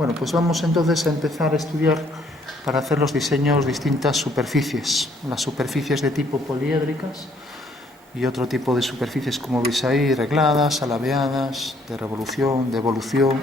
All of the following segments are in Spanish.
Bueno, pues vamos entonces a empezar a estudiar para hacer los diseños distintas superficies. Las superficies de tipo poliédricas y otro tipo de superficies, como veis ahí, regladas, alabeadas, de revolución, de evolución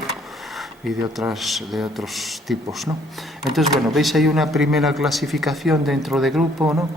y de otros tipos, ¿no? Entonces, bueno, veis ahí una primera clasificación dentro de grupo, ¿no?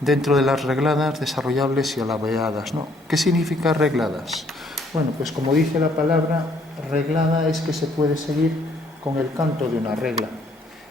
Dentro de las regladas, desarrollables y alabeadas, ¿no? ¿Qué significa regladas? Bueno, pues como dice la palabra, reglada es que se puede seguir con el canto de una regla.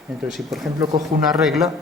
Entonces, si por ejemplo cojo una regla,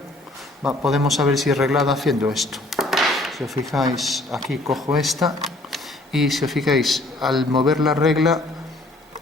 podemos saber si es reglada haciendo esto. Si os fijáis, aquí cojo esta y si os fijáis, al mover la regla,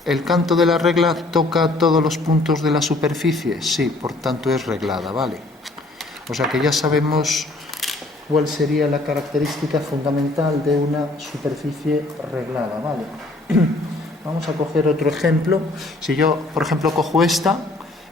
el canto de la regla toca todos los puntos de la superficie. Sí, por tanto es reglada, ¿vale? O sea que ya sabemos cuál sería la característica fundamental de una superficie reglada, ¿vale? Vamos a coger otro ejemplo. Si yo, por ejemplo, cojo esta,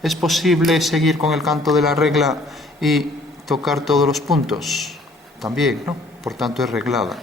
¿es posible seguir con el canto de la regla y tocar todos los puntos? También, ¿no? Por tanto es reglada.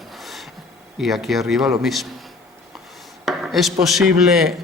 Y aquí arriba lo mismo. ¿Es posible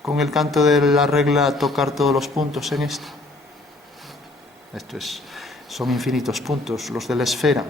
con el canto de la regla tocar todos los puntos en esto? Son infinitos puntos los de la esfera.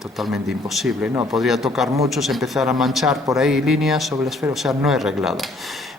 Totalmente imposible, ¿no? Podría tocar muchos, empezar a manchar por ahí líneas sobre la esfera, o sea, no es reglada.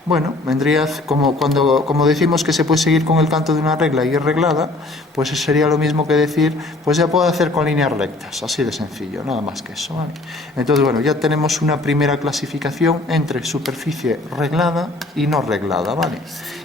Bueno, vendría como decimos que se puede seguir con el canto de una regla y es reglada, pues sería lo mismo que decir, pues ya puedo hacer con líneas rectas, así de sencillo, nada más que eso, ¿vale? Entonces, bueno, ya tenemos una primera clasificación entre superficie reglada y no reglada, ¿vale?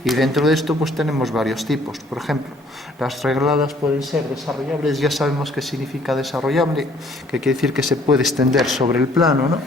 Y dentro de esto, pues tenemos varios tipos. Por ejemplo, las regladas pueden ser desarrollables, ya sabemos qué significa desarrollable, que quiere decir que se puede extender sobre el plano, ¿no?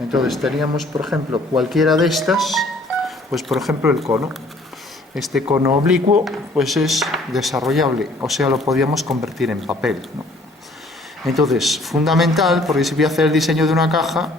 Entonces, teníamos, por ejemplo, cualquiera de estas. Pues por ejemplo el cono, este cono oblicuo pues es desarrollable, o sea lo podíamos convertir en papel, ¿no? Entonces, fundamental, porque si voy a hacer el diseño de una caja,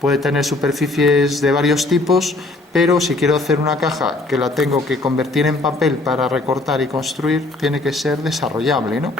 puede tener superficies de varios tipos, pero si quiero hacer una caja que la tengo que convertir en papel para recortar y construir, tiene que ser desarrollable, ¿no?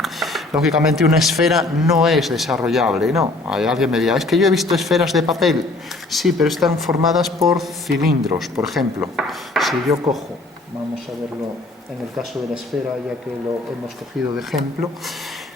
Lógicamente una esfera no es desarrollable, ¿no? Alguien me dirá, es que yo he visto esferas de papel. Sí, pero están formadas por cilindros, por ejemplo. Si yo cojo, vamos a verlo en el caso de la esfera, ya que lo hemos cogido de ejemplo.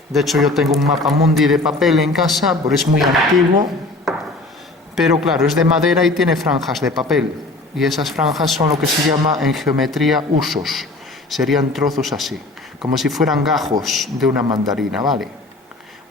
De hecho, yo tengo un mapamundi de papel en casa, pero es muy antiguo. Pero claro, es de madera y tiene franjas de papel. Y esas franjas son lo que se llama en geometría usos. Serían trozos así, como si fueran gajos de una mandarina, ¿vale?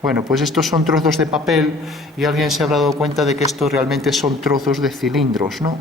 Bueno, pues estos son trozos de papel y alguien se habrá dado cuenta de que estos realmente son trozos de cilindros, ¿no?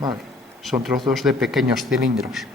Vale, son trozos de pequeños cilindros.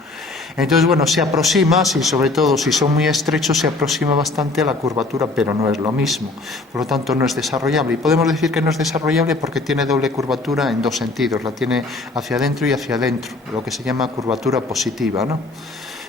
Entonces, bueno, se aproxima, sobre todo si son muy estrechos, se aproxima bastante a la curvatura, pero no es lo mismo. Por lo tanto, no es desarrollable. Y podemos decir que no es desarrollable porque tiene doble curvatura en dos sentidos. La tiene hacia adentro y hacia adentro, lo que se llama curvatura positiva, ¿no?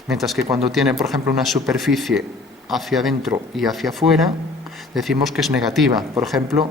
Mientras que cuando tiene, por ejemplo, una superficie hacia adentro y hacia afuera, decimos que es negativa. Por ejemplo,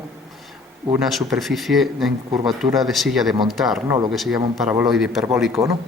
una superficie en curvatura de silla de montar, ¿no? Lo que se llama un paraboloide hiperbólico, ¿no?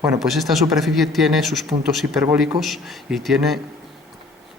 Bueno, pues esta superficie tiene sus puntos hiperbólicos y tiene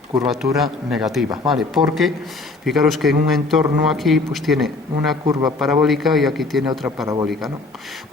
curvatura negativa, ¿vale? Porque, fijaros que en un entorno aquí, pues tiene una curva parabólica y aquí tiene otra parabólica, ¿no?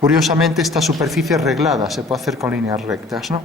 Curiosamente, esta superficie es reglada, se puede hacer con líneas rectas, ¿no?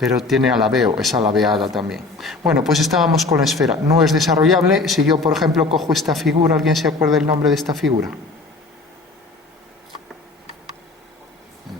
Pero tiene alabeo, es alabeada también. Bueno, pues estábamos con la esfera. No es desarrollable. Si yo, por ejemplo, cojo esta figura, ¿alguien se acuerda el nombre de esta figura?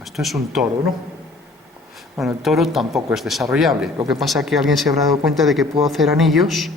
Esto es un toro, ¿no? Bueno, el toro tampoco es desarrollable. Lo que pasa es que alguien se habrá dado cuenta de que puedo hacer anillos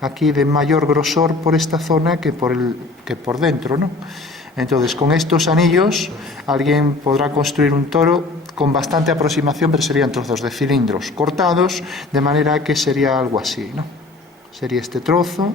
aquí de mayor grosor por esta zona que por dentro, ¿no? Entonces, con estos anillos, alguien podrá construir un toro con bastante aproximación, pero serían trozos de cilindros cortados, de manera que sería algo así, ¿no? Sería este trozo,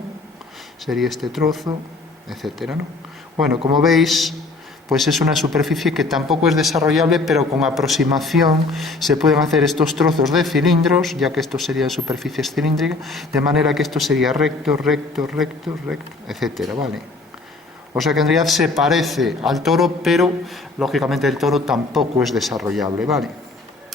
etcétera, ¿no? Bueno, como veis, pues es una superficie que tampoco es desarrollable, pero con aproximación se pueden hacer estos trozos de cilindros, ya que estos serían superficies cilíndricas, de manera que esto sería recto, etcétera, ¿vale? O sea que en realidad se parece al toro, pero lógicamente el toro tampoco es desarrollable, ¿vale?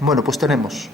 Bueno, pues tenemos,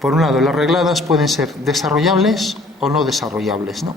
por un lado, las regladas pueden ser desarrollables o no desarrollables, ¿no?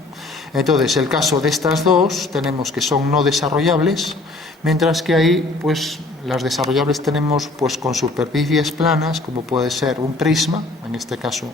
Entonces, el caso de estas dos, tenemos que son no desarrollables, Mientras que ahí, pues, las desarrollables tenemos, pues, con superficies planas, como puede ser un prisma, en este caso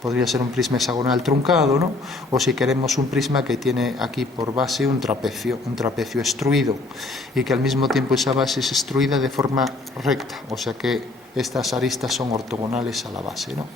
podría ser un prisma hexagonal truncado, ¿no? O si queremos un prisma que tiene aquí por base un trapecio extruido, y que al mismo tiempo esa base es extruida de forma recta, o sea que estas aristas son ortogonales a la base, ¿no?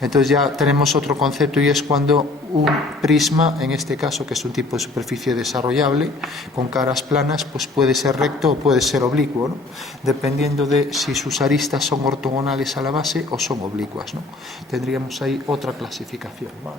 Entonces ya tenemos otro concepto, y es cuando un prisma, en este caso, que es un tipo de superficie desarrollable con caras planas, pues puede ser recto o puede ser oblicuo, ¿no? Dependiendo de si sus aristas son ortogonales a la base o son oblicuas, ¿no? Tendríamos ahí otra clasificación, ¿vale?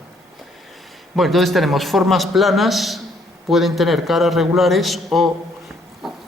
Bueno, entonces tenemos formas planas, pueden tener caras regulares o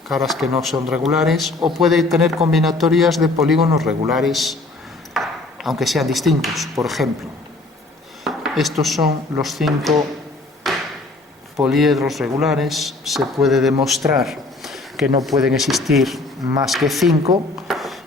caras que no son regulares, o puede tener combinatorias de polígonos regulares, aunque sean distintos. Por ejemplo, estos son los 5 poliedros regulares. Se puede demostrar que no pueden existir más que 5,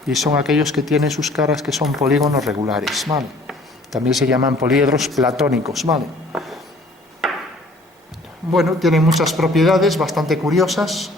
y son aquellos que tienen sus caras que son polígonos regulares, ¿vale? También se llaman poliedros platónicos, ¿vale? Bueno, tienen muchas propiedades bastante curiosas.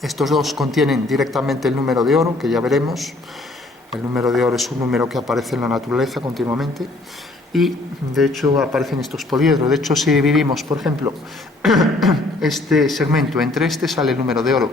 Estos dos contienen directamente el número de oro, que ya veremos. El número de oro es un número que aparece en la naturaleza continuamente, y de hecho aparecen estos poliedros. De hecho, si dividimos, por ejemplo, este segmento entre este, sale el número de oro,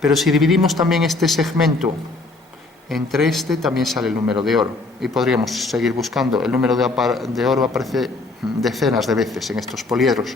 pero si dividimos también este segmento entre este, también sale el número de oro, y podríamos seguir buscando. El número de oro aparece decenas de veces en estos poliedros,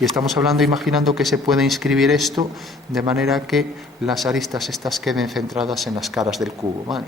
y estamos hablando, imaginando que se puede inscribir esto de manera que las aristas estas queden centradas en las caras del cubo, ¿vale?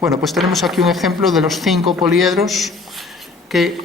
Bueno, pues tenemos aquí un ejemplo de los 5 poliedros que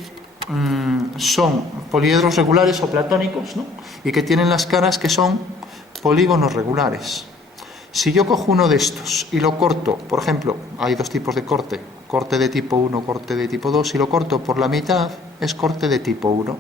son poliedros regulares o platónicos, ¿no? Y que tienen las caras que son polígonos regulares. Si yo cojo uno de estos y lo corto, por ejemplo, hay dos tipos de corte, corte de tipo 1, corte de tipo 2, si lo corto por la mitad es corte de tipo 1,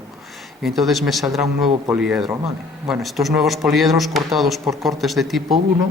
y entonces me saldrá un nuevo poliedro, ¿vale? Bueno, estos nuevos poliedros cortados por cortes de tipo 1,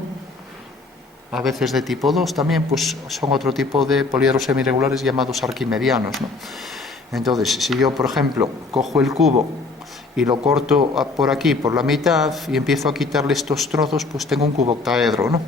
a veces de tipo 2 también, pues son otro tipo de poliedros semirregulares llamados arquimedianos, ¿no? Entonces, si yo, por ejemplo, cojo el cubo y lo corto por aquí, por la mitad, y empiezo a quitarle estos trozos, pues tengo un cubo octaedro, ¿no?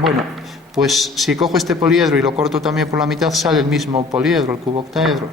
Bueno, pues si cojo este poliedro y lo corto también por la mitad, sale el mismo poliedro, el cubo octaedro.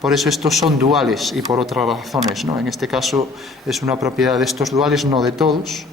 Por eso estos son duales, y por otras razones, ¿no? En este caso es una propiedad de estos duales, no de todos.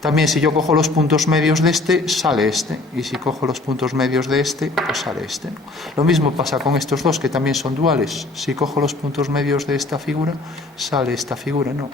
También, si yo cojo los puntos medios de este, sale este, y si cojo los puntos medios de este, pues sale este, ¿no? Lo mismo pasa con estos dos, que también son duales. Si cojo los puntos medios de esta figura, sale esta figura, ¿no?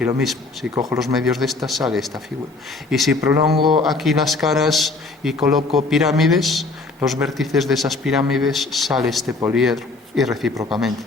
Y lo mismo, si cojo los medios de esta, sale esta figura. Y si prolongo aquí las caras y coloco pirámides, los vértices de esas pirámides, sale este poliedro, y recíprocamente.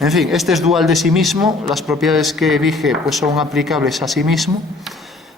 En fin, este es dual de sí mismo. Las propiedades que dije, pues son aplicables a sí mismo.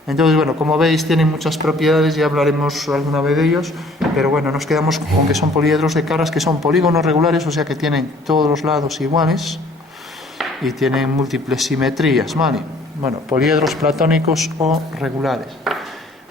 Entonces, bueno, como veis, tienen muchas propiedades, ya hablaremos alguna vez de ellos, pero bueno, nos quedamos con que son poliedros de caras que son polígonos regulares, o sea que tienen todos los lados iguales y tienen múltiples simetrías, ¿vale? Bueno, poliedros platónicos o regulares.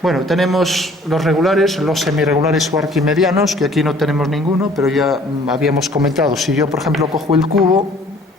Bueno, tenemos los regulares, los semirregulares o arquimedianos, que aquí no tenemos ninguno, pero ya habíamos comentado. Si yo, por ejemplo, cojo el cubo,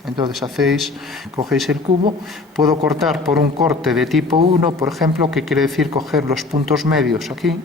entonces cogéis el cubo, puedo cortar por un corte de tipo 1, por ejemplo, que quiere decir coger los puntos medios aquí.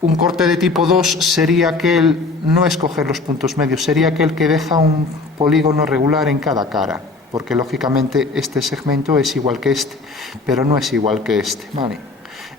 Un corte de tipo 2 sería aquel, no es coger los puntos medios, sería aquel que deja un polígono regular en cada cara, porque lógicamente este segmento es igual que este, pero no es igual que este, ¿vale?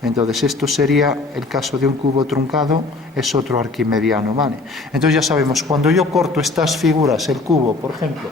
Entonces esto sería el caso de un cubo truncado, es otro arquimediano, ¿vale? Entonces ya sabemos, cuando yo corto estas figuras, el cubo, por ejemplo,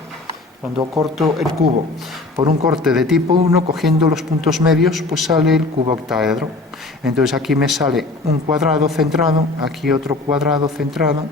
cuando corto el cubo por un corte de tipo 1, cogiendo los puntos medios, pues sale el cubo octaedro. Entonces aquí me sale un cuadrado centrado, aquí otro cuadrado centrado,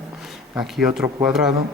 aquí otro cuadrado,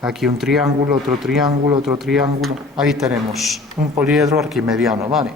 aquí un triángulo, otro triángulo, otro triángulo. Ahí tenemos un poliedro arquimediano, ¿vale?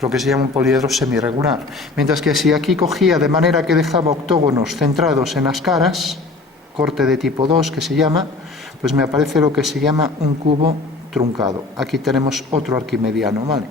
Lo que se llama un poliedro semirregular. Mientras que si aquí cogía de manera que dejaba octógonos centrados en las caras, corte de tipo 2 que se llama, pues me aparece lo que se llama un cubo truncado. Aquí tenemos otro arquimediano, ¿vale?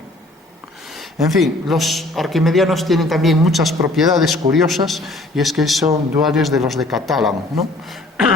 En fin, los arquimedianos tienen también muchas propiedades curiosas, y es que son duales de los de Catalan, ¿no?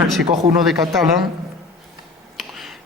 Si cojo uno de Catalan,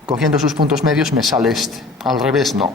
cogiendo sus puntos medios me sale este, al revés no.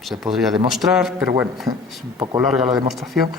se podría demostrar, pero bueno, es un poco larga la demostración.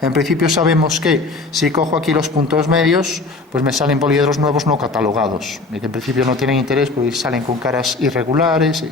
En principio sabemos que si cojo aquí los puntos medios, pues me salen poliedros nuevos no catalogados, y que en principio no tienen interés porque salen con caras irregulares.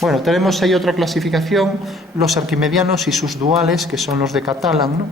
Bueno, tenemos ahí otra clasificación, los arquimedianos y sus duales, que son los de Catalan, ¿no?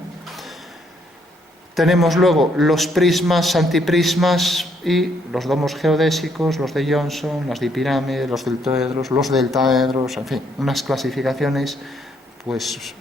Tenemos luego los prismas, antiprismas y los domos geodésicos, los de Johnson, las dipirámides, los deltoedros, los deltaedros, en fin, unas clasificaciones pues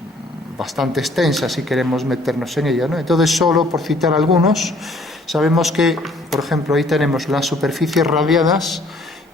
bastante extensas si queremos meternos en ellas, ¿no? Entonces, solo por citar algunos, sabemos que, por ejemplo, ahí tenemos las superficies radiadas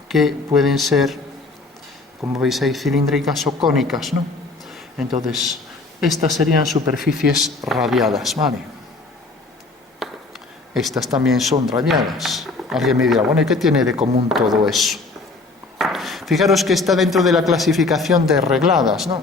que pueden ser, como veis ahí, cilíndricas o cónicas, ¿no? Entonces, estas serían superficies radiadas, ¿vale? Estas también son radiadas. Alguien me dirá, bueno, ¿y qué tiene de común todo eso? Fijaros que está dentro de la clasificación de regladas, ¿no?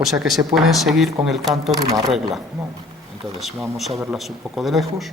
O sea que se pueden seguir con el canto de una regla, ¿no? Entonces, vamos a verlas un poco de lejos.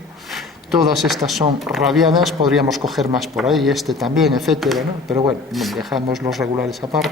Todas estas son radiadas, podríamos coger más por ahí, este también, etcétera, ¿no? Pero bueno, dejamos los regulares aparte.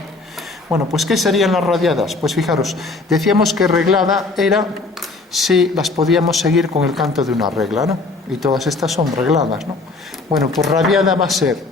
Bueno, pues ¿qué serían las radiadas? Pues fijaros, decíamos que reglada era si las podíamos seguir con el canto de una regla, ¿no? Y todas estas son regladas, ¿no? Bueno, pues radiada va a ser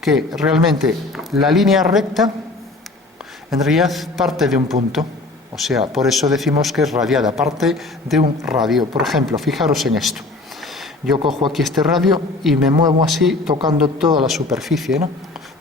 que realmente la línea recta en realidad parte de un punto, o sea, por eso decimos que es radiada, parte de un radio. Por ejemplo, fijaros en esto. Yo cojo aquí este radio y me muevo así tocando toda la superficie, ¿no?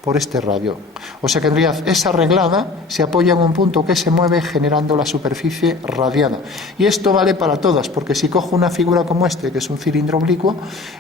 Por este radio. O sea que en realidad esa reglada se apoya en un punto que se mueve generando la superficie radiada. Y esto vale para todas, porque si cojo una figura como este, que es un cilindro oblicuo,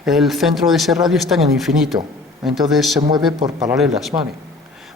el centro de ese radio está en el infinito. Entonces se mueve por paralelas, ¿vale?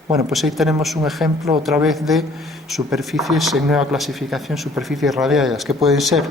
Bueno, pues ahí tenemos un ejemplo otra vez de superficies en nueva clasificación, superficies radiadas, que pueden ser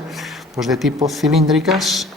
pues de tipo cilíndricas,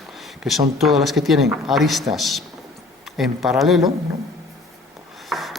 que son todas las que tienen aristas en paralelo, ¿no?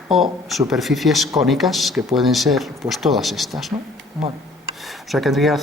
O superficies cónicas, que pueden ser pues todas estas, ¿no? Bueno, o sea que en realidad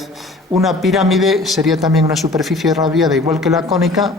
una pirámide sería también una superficie radiada igual que la cónica,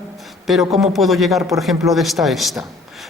pero ¿cómo puedo llegar, por ejemplo, de esta a esta?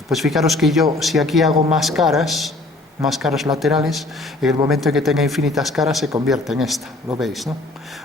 Pues fijaros que yo, si aquí hago más caras laterales, en el momento en que tenga infinitas caras se convierte en esta, lo veis, ¿no?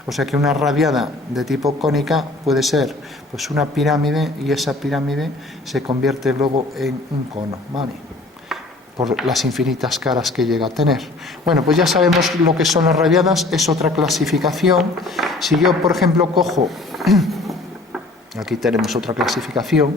O sea que una radiada de tipo cónica puede ser pues una pirámide, y esa pirámide se convierte luego en un cono, ¿vale? Por las infinitas caras que llega a tener. Bueno, pues ya sabemos lo que son las radiadas, es otra clasificación. Si yo, por ejemplo, cojo, aquí tenemos otra clasificación,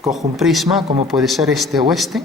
cojo un prisma, como puede ser este o este,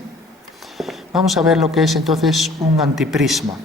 vamos a ver lo que es entonces un antiprisma.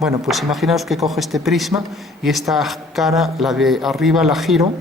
Bueno, pues imaginaos que cojo este prisma y esta cara, la de arriba, la giro,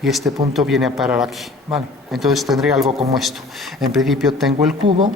y este punto viene a parar aquí, ¿vale? Entonces tendré algo como esto. En principio tengo el cubo,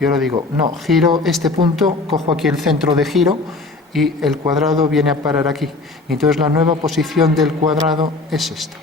y ahora digo, no, giro este punto, cojo aquí el centro de giro y el cuadrado viene a parar aquí. Y entonces la nueva posición del cuadrado es esta.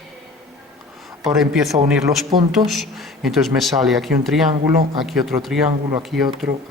Ahora empiezo a unir los puntos, y entonces me sale aquí un triángulo, aquí otro triángulo, aquí otro,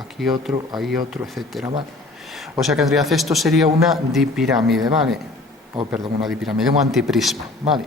ahí otro, etcétera, ¿vale? O sea que en realidad esto sería una dipirámide, ¿vale? Una dipirámide, un antiprisma, ¿vale?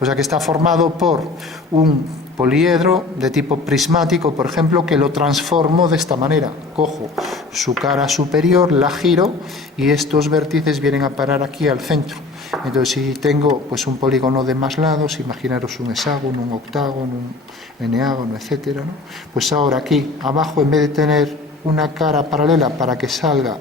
O sea que está formado por un poliedro de tipo prismático, por ejemplo, que lo transformo de esta manera. Cojo su cara superior, la giro, y estos vértices vienen a parar aquí al centro. Entonces, si tengo pues un polígono de más lados, imaginaros un hexágono, un octágono, un eneágono, etcétera, ¿no? Pues ahora aquí abajo, en vez de tener una cara paralela para que salga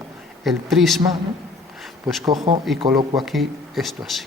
el prisma, ¿no? Pues cojo y coloco aquí esto así.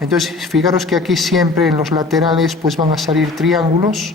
Entonces, fijaros que aquí siempre en los laterales pues van a salir triángulos.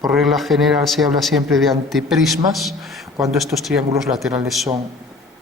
Por regla general se habla siempre de antiprismas cuando estos triángulos laterales son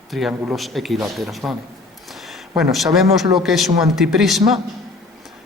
triángulos equiláteros, ¿vale? Bueno, sabemos lo que es un antiprisma,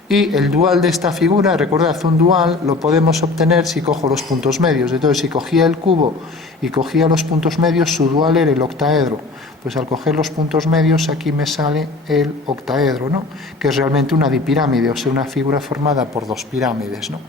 y el dual de esta figura, recordad, un dual lo podemos obtener si cojo los puntos medios. Entonces, si cogía el cubo y cogía los puntos medios, su dual era el octaedro. Pues al coger los puntos medios, aquí me sale el octaedro, ¿no? Que es realmente una dipirámide, o sea, una figura formada por dos pirámides, ¿no?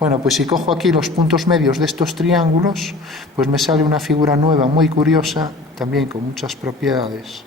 Bueno, pues si cojo aquí los puntos medios de estos triángulos, pues me sale una figura nueva, muy curiosa, también con muchas propiedades,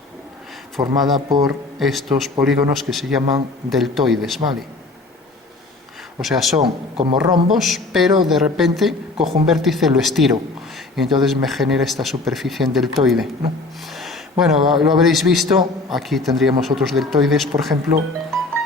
formada por estos polígonos que se llaman deltoides, ¿vale? O sea, son como rombos, pero de repente cojo un vértice, lo estiro, y entonces me genera esta superficie en deltoide, ¿no? Bueno, lo habréis visto, aquí tendríamos otros deltoides, por ejemplo,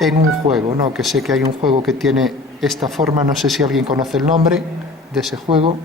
en un juego, ¿no? Que sé que hay un juego que tiene esta forma, no sé si alguien conoce el nombre de ese juego.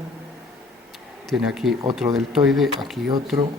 Tiene aquí otro deltoide, aquí otro,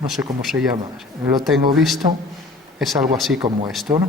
no sé cómo se llama, lo tengo visto, es algo así como esto, ¿no?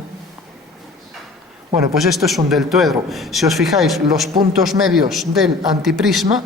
Bueno, pues esto es un deltoedro. Si os fijáis, los puntos medios del antiprisma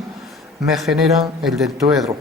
me generan el deltoedro.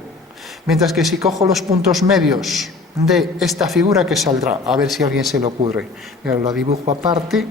Mientras que si cojo los puntos medios de esta figura, ¿qué saldrá? A ver si a alguien se le ocurre. Mira, la dibujo aparte.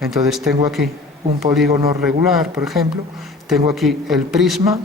Entonces tengo aquí un polígono regular, por ejemplo. Tengo aquí el prisma,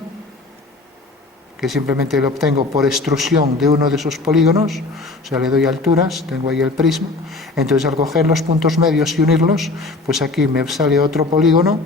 que simplemente lo obtengo por extrusión de uno de esos polígonos, o sea, le doy alturas, tengo ahí el prisma. Entonces, al coger los puntos medios y unirlos, pues aquí me sale otro polígono,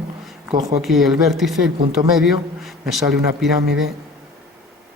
cojo aquí el vértice, el punto medio, me sale una pirámide,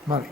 vale.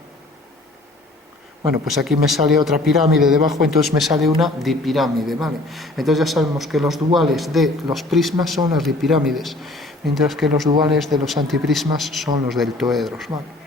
Bueno, pues aquí me sale otra pirámide debajo, entonces me sale una dipirámide, ¿vale? Entonces ya sabemos que los duales de los prismas son las dipirámides, mientras que los duales de los antiprismas son los deltoedros, ¿vale?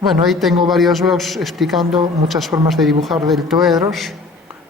Bueno, ahí tengo varios blogs explicando muchas formas de dibujar deltoedros,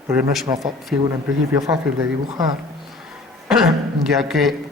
porque no es una figura en principio fácil de dibujar, ya que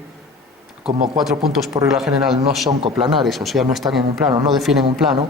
como 4 puntos por regla general no son coplanares, o sea, no están en un plano, no definen un plano,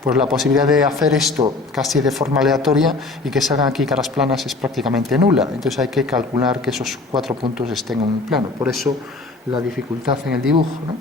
pues la posibilidad de hacer esto casi de forma aleatoria y que se hagan aquí caras planas es prácticamente nula. Entonces hay que calcular que esos 4 puntos estén en un plano. Por eso la dificultad en el dibujo, ¿no?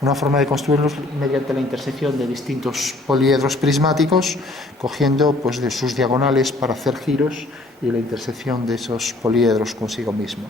Una forma de construirlos mediante la intersección de distintos poliedros prismáticos, cogiendo pues de sus diagonales para hacer giros y la intersección de esos poliedros consigo mismo.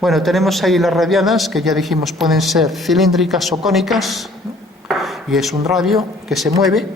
Bueno, tenemos ahí las radianas, que ya dijimos pueden ser cilíndricas o cónicas, ¿no? Y es un radio que se mueve,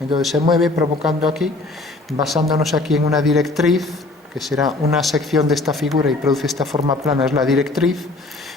entonces se mueve provocando aquí, basándonos aquí en una directriz, que será una sección de esta figura y produce esta forma plana, es la directriz,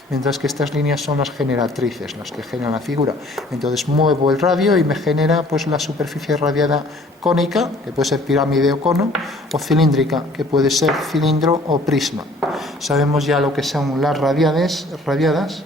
mientras que estas líneas son las generatrices, las que generan la figura. Entonces muevo el radio y me genera pues la superficie radiada cónica, que puede ser pirámide o cono, o cilíndrica, que puede ser cilindro o prisma. Sabemos ya lo que son las radiadas.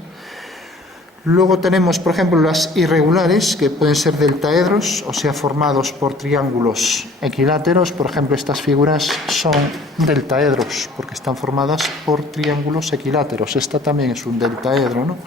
Luego tenemos, por ejemplo, las irregulares, que pueden ser deltaedros, o sea, formados por triángulos equiláteros. Por ejemplo, estas figuras son deltaedros, porque están formadas por triángulos equiláteros. Esta también es un deltaedro, ¿no?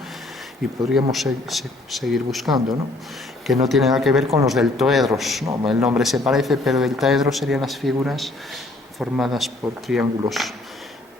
Y podríamos seguir buscando, ¿no? Que no tiene nada que ver con los deltoedros, ¿no? El nombre se parece, pero deltaedros serían las figuras formadas por triángulos,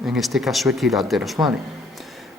en este caso equiláteros, ¿vale?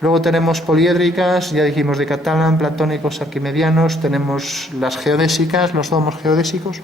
Luego tenemos poliédricas, ya dijimos de Catalan, platónicos, arquimedianos, tenemos las geodésicas, los domos geodésicos.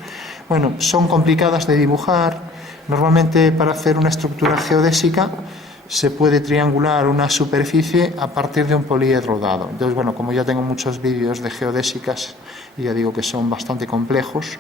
Bueno, son complicadas de dibujar. Normalmente para hacer una estructura geodésica se puede triangular una superficie a partir de un poliedro dado. Entonces, bueno, como ya tengo muchos vídeos de geodésicas y ya digo que son bastante complejos,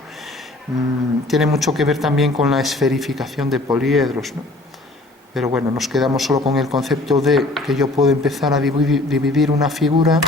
tiene mucho que ver también con la esferificación de poliedros, ¿no? Pero bueno, nos quedamos solo con el concepto de que yo puedo empezar a dividir una figura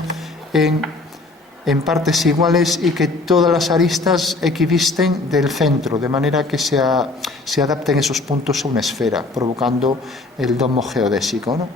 en partes iguales y que todas las aristas equidisten del centro, de manera que se adapten esos puntos a una esfera, provocando el domo geodésico, ¿no?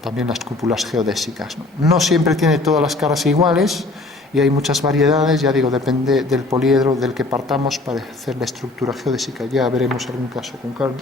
También las cúpulas geodésicas, ¿no? No siempre tiene todas las caras iguales y hay muchas variedades, ya digo, depende del poliedro del que partamos para hacer la estructura geodésica. Ya veremos algún caso con calma.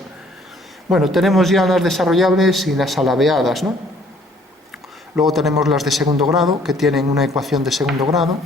Bueno, tenemos ya las desarrollables y las alabeadas, ¿no? Luego tenemos las de segundo grado, que tienen una ecuación de segundo grado.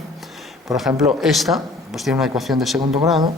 Por ejemplo, esta, pues tiene una ecuación de segundo grado,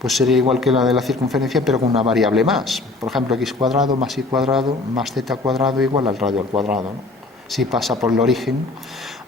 pues sería igual que la de la circunferencia, pero con una variable más. Por ejemplo, x cuadrado más y cuadrado más z cuadrado igual al radio al cuadrado, ¿no? Si pasa por el origen.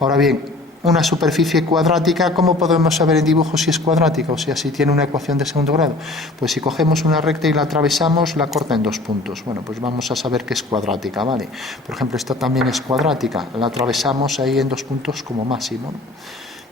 Ahora bien, una superficie cuadrática, ¿cómo podemos saber en dibujo si es cuadrática? O sea, si tiene una ecuación de segundo grado. Pues si cogemos una recta y la atravesamos, la corta en 2 puntos. Bueno, pues vamos a saber que es cuadrática, ¿vale? Por ejemplo, esta también es cuadrática. La atravesamos ahí en 2 puntos como máximo, ¿no?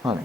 Vale.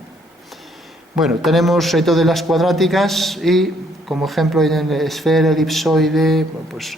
Bueno, tenemos todas las cuadráticas y, como ejemplo, en esfera, elipsoide, pues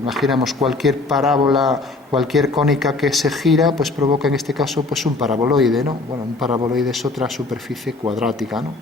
imaginamos cualquier parábola, cualquier cónica que se gira, pues provoca en este caso pues un paraboloide, ¿no? Bueno, un paraboloide es otra superficie cuadrática, ¿no?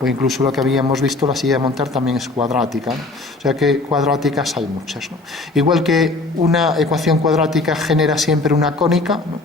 O incluso lo que habíamos visto, la silla de montar también es cuadrática, ¿no? O sea que cuadráticas hay muchas, ¿no? Igual que una ecuación cuadrática genera siempre una cónica, ¿no?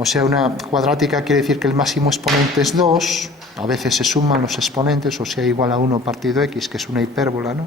O sea, una cuadrática quiere decir que el máximo exponente es 2, a veces se suman los exponentes, o sea, igual a 1 partido x, que es una hipérbola, ¿no?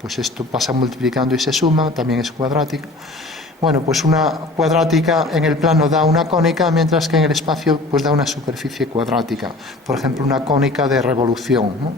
Pues esto pasa multiplicando y se suma, también es cuadrática. Bueno, pues una cuadrática en el plano da una cónica, mientras que en el espacio pues da una superficie cuadrática. Por ejemplo, una cónica de revolución, ¿no?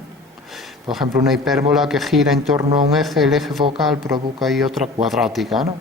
Por ejemplo, una hipérbola que gira en torno a un eje, el eje focal provoca ahí otra cuadrática, ¿no?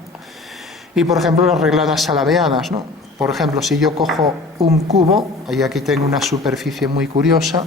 Y, por ejemplo, las regladas alabeadas, ¿no? Por ejemplo, si yo cojo un cubo, y aquí tengo una superficie muy curiosa,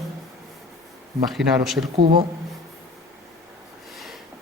imaginaros el cubo,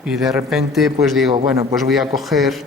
y de repente pues digo, bueno, pues voy a coger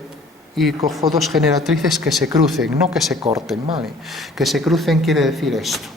y cojo dos generatrices que se crucen, no que se corten, ¿vale? Que se crucen quiere decir esto.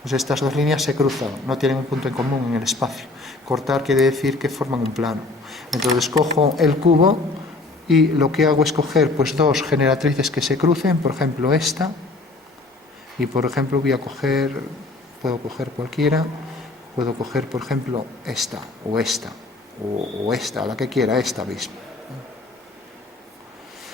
Pues estas dos líneas se cruzan, no tienen un punto en común en el espacio. Cortar quiere decir que forman un plano. Entonces cojo el cubo y lo que hago es coger pues dos generatrices que se crucen, por ejemplo esta, y por ejemplo voy a coger, puedo coger cualquiera, puedo coger por ejemplo esta, o esta, o esta, la que quiera, esta misma.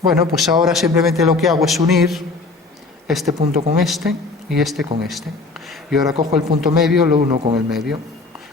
Bueno, pues ahora simplemente lo que hago es unir este punto con este y este con este. Y ahora cojo el punto medio, lo uno con el medio.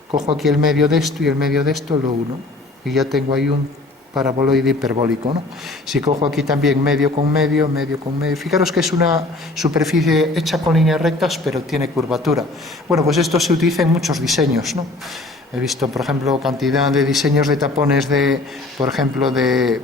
Cojo aquí el medio de esto y el medio de esto lo uno. Y ya tengo ahí un paraboloide hiperbólico, ¿no? Si cojo aquí también medio con medio, medio con medio. Fijaros que es una superficie hecha con líneas rectas, pero tiene curvatura. Bueno, pues esto se utiliza en muchos diseños, ¿no? He visto, por ejemplo, cantidad de diseños de tapones de, por ejemplo, de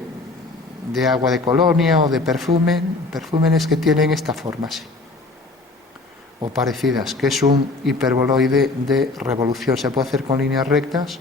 agua de colonia o de perfúmenes que tienen esta forma así, o parecidas, que es un hiperboloide de revolución. Se puede hacer con líneas rectas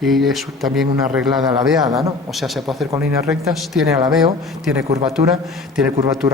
y es también una reglada alabeada, ¿no? O sea, se puede hacer con líneas rectas, tiene alabeo, tiene curvatura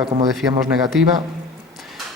como decíamos negativa,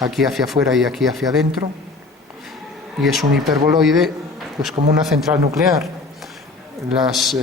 aquí hacia afuera y aquí hacia adentro, y es un hiperboloide pues como una central nuclear. Las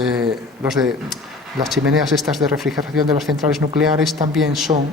chimeneas estas de refrigeración de las centrales nucleares también son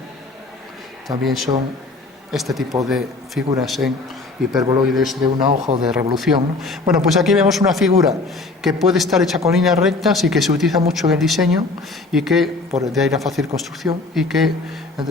este tipo de figuras en hiperboloides de una hoja o de revolución, ¿no? Bueno, pues aquí vemos una figura que puede estar hecha con líneas rectas y que se utiliza mucho en el diseño y que, de ahí la fácil construcción, y que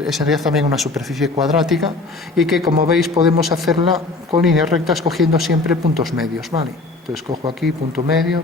es en realidad también una superficie cuadrática y que, como veis, podemos hacerla con líneas rectas cogiendo siempre puntos medios, ¿vale? Entonces cojo aquí punto medio,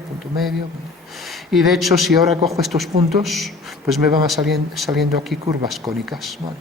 y de hecho si ahora cojo estos puntos, pues me van saliendo aquí curvas cónicas, ¿vale?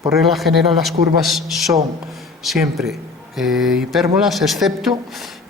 Por regla general las curvas son siempre hipérbolas, excepto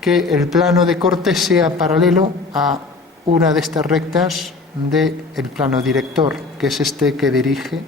que el plano de corte sea paralelo a una de estas rectas del plano director, que es este que dirige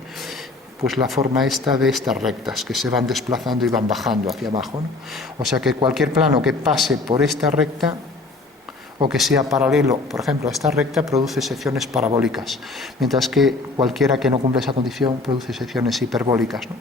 pues la forma esta de estas rectas, que se van desplazando y van bajando hacia abajo, ¿no? O sea que cualquier plano que pase por esta recta o que sea paralelo, por ejemplo, a esta recta, produce secciones parabólicas, mientras que cualquiera que no cumple esa condición produce secciones hiperbólicas, ¿no?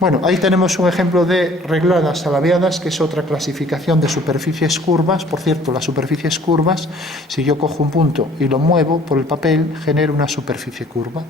Bueno, ahí tenemos un ejemplo de regladas alabeadas, que es otra clasificación de superficies curvas. Por cierto, las superficies curvas, si yo cojo un punto y lo muevo por el papel, genero una superficie curva.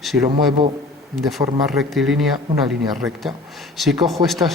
Si lo muevo de forma rectilínea, una línea recta. Si cojo esta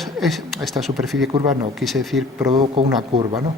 superficie curva, no, quise decir provoco una curva, ¿no?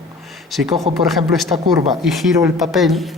Si cojo, por ejemplo, esta curva y giro el papel,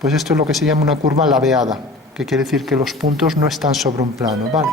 pues esto es lo que se llama una curva labeada, que quiere decir que los puntos no están sobre un plano, ¿vale?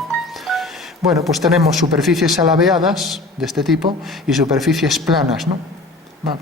Bueno, pues tenemos superficies alabeadas de este tipo y superficies planas, ¿no? Vale.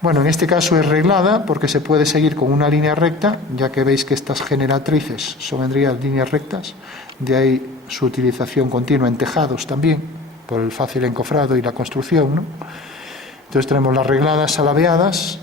Bueno, en este caso es reglada porque se puede seguir con una línea recta, ya que veis que estas generatrices son en realidad líneas rectas, de ahí su utilización continua en tejados también, por el fácil encofrado y la construcción, ¿no? Entonces tenemos las regladas alabeadas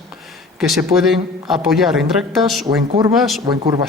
que se pueden apoyar en rectas o en curvas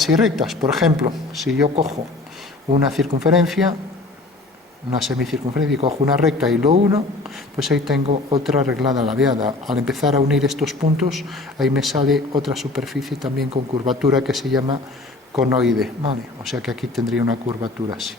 y rectas. Por ejemplo, si yo cojo una circunferencia, una semicircunferencia, y cojo una recta y lo uno, pues ahí tengo otra reglada alabeada. Al empezar a unir estos puntos, ahí me sale otra superficie también con curvatura que se llama conoide, ¿vale? O sea que aquí tendría una curvatura así.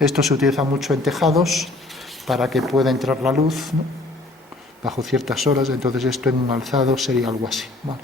Esto se utiliza mucho en tejados para que pueda entrar la luz, ¿no? Bajo ciertas horas, entonces esto en un alzado sería algo así, ¿vale?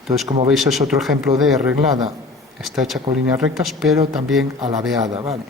Entonces, como veis, es otro ejemplo de reglada. Está hecha con líneas rectas, pero también alabeada, ¿vale?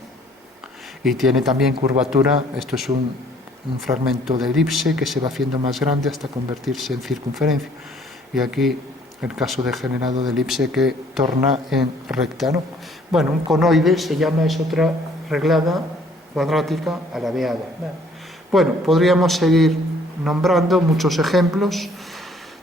Y tiene también curvatura. Esto es un fragmento de elipse que se va haciendo más grande hasta convertirse en circunferencia. Y aquí el caso degenerado de elipse que torna en recta, ¿no? Bueno, un conoide se llama, es otra reglada, cuadrática, alabeada. Bueno, podríamos seguir nombrando muchos ejemplos.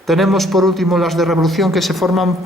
Tenemos por último las de revolución que se forman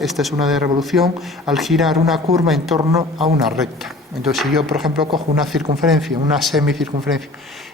esta es una de revolución, al girar una curva en torno a una recta. Entonces, si yo, por ejemplo, cojo una circunferencia, una semicircunferencia,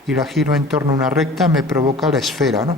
y la giro en torno a una recta, me provoca la esfera, ¿no?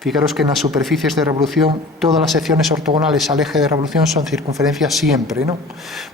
Fijaros que en las superficies de revolución, todas las secciones ortogonales al eje de revolución son circunferencias siempre, ¿no?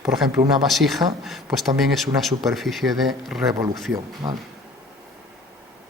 Por ejemplo, una vasija, pues también es una superficie de revolución, ¿vale?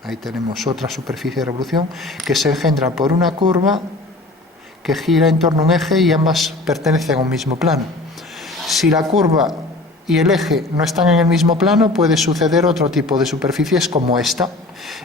Ahí tenemos otra superficie de revolución que se engendra por una curva que gira en torno a un eje y ambas pertenecen a un mismo plano. Si la curva y el eje no están en el mismo plano, puede suceder otro tipo de superficies como esta.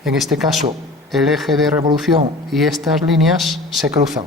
En este caso, el eje de revolución y estas líneas se cruzan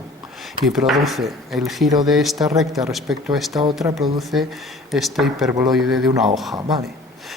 y produce el giro de esta recta respecto a esta otra, produce este hiperboloide de una hoja, ¿vale?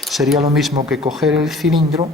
Sería lo mismo que coger el cilindro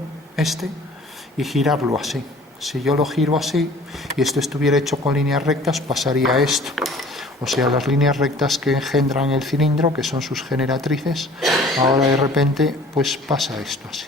y girarlo así. Si yo lo giro así y esto estuviera hecho con líneas rectas, pasaría esto. O sea, las líneas rectas que engendran el cilindro, que son sus generatrices, ahora de repente pues pasa esto así.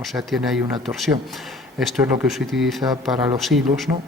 O sea, tiene ahí una torsión. Esto es lo que se utiliza para los hilos, ¿no?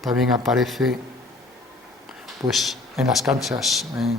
También aparece pues en las canchas, en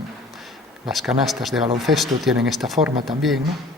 las canastas de baloncesto tienen esta forma también, ¿no?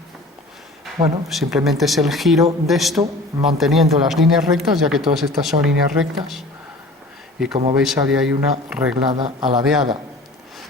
Bueno, simplemente es el giro de esto, manteniendo las líneas rectas, ya que todas estas son líneas rectas. Y como veis, sale ahí una reglada alabeada.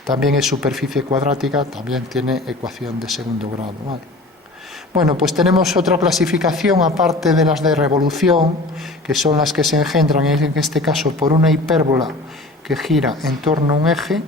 También es superficie cuadrática, también tiene ecuación de segundo grado, ¿vale? Bueno, pues tenemos otra clasificación, aparte de las de revolución, que son las que se engendran, en este caso, por una hipérbola que gira en torno a un eje.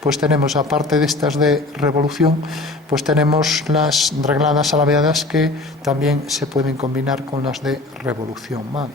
Pues tenemos, aparte de estas de revolución, pues tenemos las regladas alabeadas que también se pueden combinar con las de revolución, ¿vale?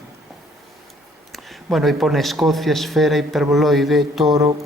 Bueno, y pone escocia, esfera, hiperboloide, toro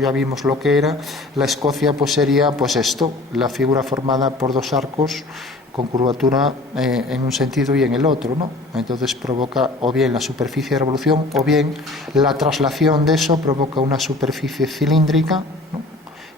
ya vimos lo que era. La escocia pues sería pues esto, la figura formada por dos arcos con curvatura en un sentido y en el otro, ¿no? Entonces provoca o bien la superficie de revolución o bien la traslación de eso provoca una superficie cilíndrica, ¿no?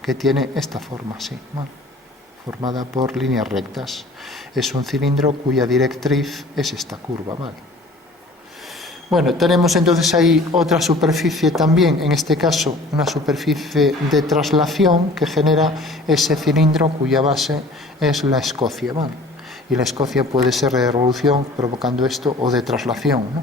Que tiene esta forma, así, ¿vale? Formada por líneas rectas. Es un cilindro cuya directriz es esta curva, ¿vale? Bueno, tenemos entonces ahí otra superficie también, en este caso una superficie de traslación que genera ese cilindro cuya base es la escocia, ¿vale? Y la escocia puede ser de revolución provocando esto o de traslación, ¿no?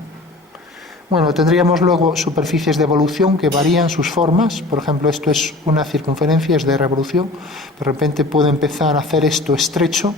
Bueno, tendríamos luego superficies de evolución que varían sus formas. Por ejemplo, esto es una circunferencia, es de revolución. De repente puede empezar a hacer esto estrecho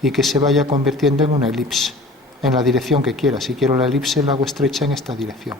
y que se vaya convirtiendo en una elipse, en la dirección que quiera. Si quiero la elipse, la hago estrecha en esta dirección.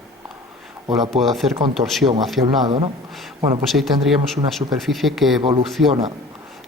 O la puedo hacer con torsión hacia un lado, ¿no? Bueno, pues ahí tendríamos una superficie que evoluciona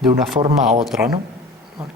de una forma a otra, ¿no? Vale.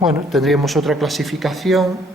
Bueno, tendríamos otra clasificación.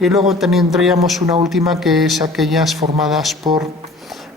Y luego tendríamos una última que es aquellas formadas por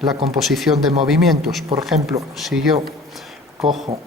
la composición de movimientos. Por ejemplo, si yo cojo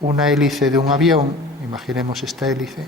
una hélice de un avión, imaginemos esta hélice,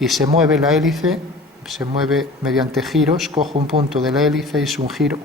y se mueve la hélice, se mueve mediante giros, cojo un punto de la hélice y es un giro,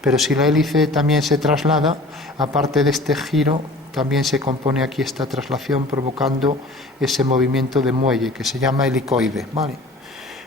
pero si la hélice también se traslada, aparte de este giro, también se compone aquí esta traslación provocando ese movimiento de muelle que se llama helicoide, ¿vale?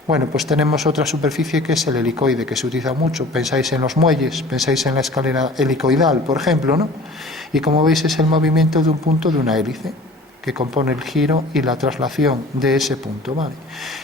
Bueno, pues tenemos otra superficie que es el helicoide, que se utiliza mucho. Pensáis en los muelles, pensáis en la escalera helicoidal, por ejemplo, ¿no? Y como veis es el movimiento de un punto de una hélice, que compone el giro y la traslación de ese punto, ¿vale?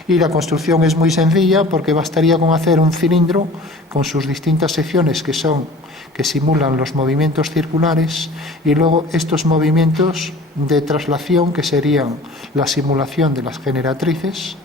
Y la construcción es muy sencilla porque bastaría con hacer un cilindro con sus distintas secciones que simulan los movimientos circulares y luego estos movimientos de traslación que serían la simulación de las generatrices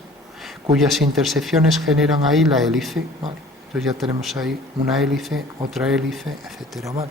cuyas intersecciones generan ahí la hélice, ¿vale? Entonces ya tenemos ahí una hélice, otra hélice, etcétera, ¿vale?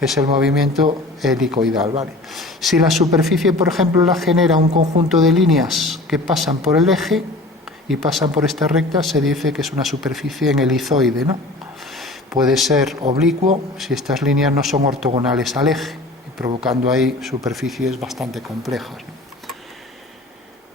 Es el movimiento helicoidal, ¿vale? Si la superficie, por ejemplo, la genera un conjunto de líneas que pasan por el eje y pasan por esta recta, se dice que es una superficie en helizoide, ¿no? Puede ser oblicuo si estas líneas no son ortogonales al eje, provocando ahí superficies bastante complejas, ¿no?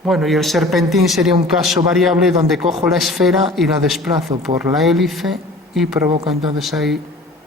Bueno, y el serpentín sería un caso variable donde cojo la esfera y la desplazo por la hélice y provoca entonces ahí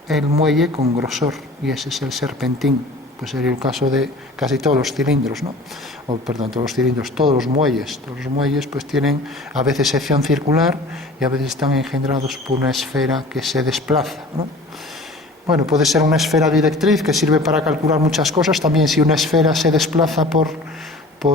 el muelle con grosor, y ese es el serpentín. pues sería el caso de casi todos los cilindros, ¿no? O, perdón, todos los cilindros, todos los muelles. Todos los muelles pues tienen a veces sección circular y a veces están engendrados por una esfera que se desplaza, ¿no? Bueno, puede ser una esfera directriz que sirve para calcular muchas cosas. También si una esfera se desplaza por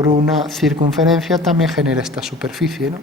una circunferencia, también genera esta superficie, ¿no?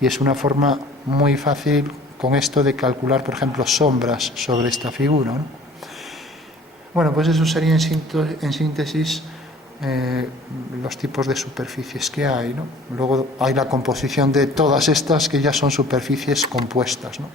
Y es una forma muy fácil con esto de calcular, por ejemplo, sombras sobre esta figura, ¿no? Bueno, pues eso sería en síntesis los tipos de superficies que hay, ¿no? Luego hay la composición de todas estas que ya son superficies compuestas, ¿no?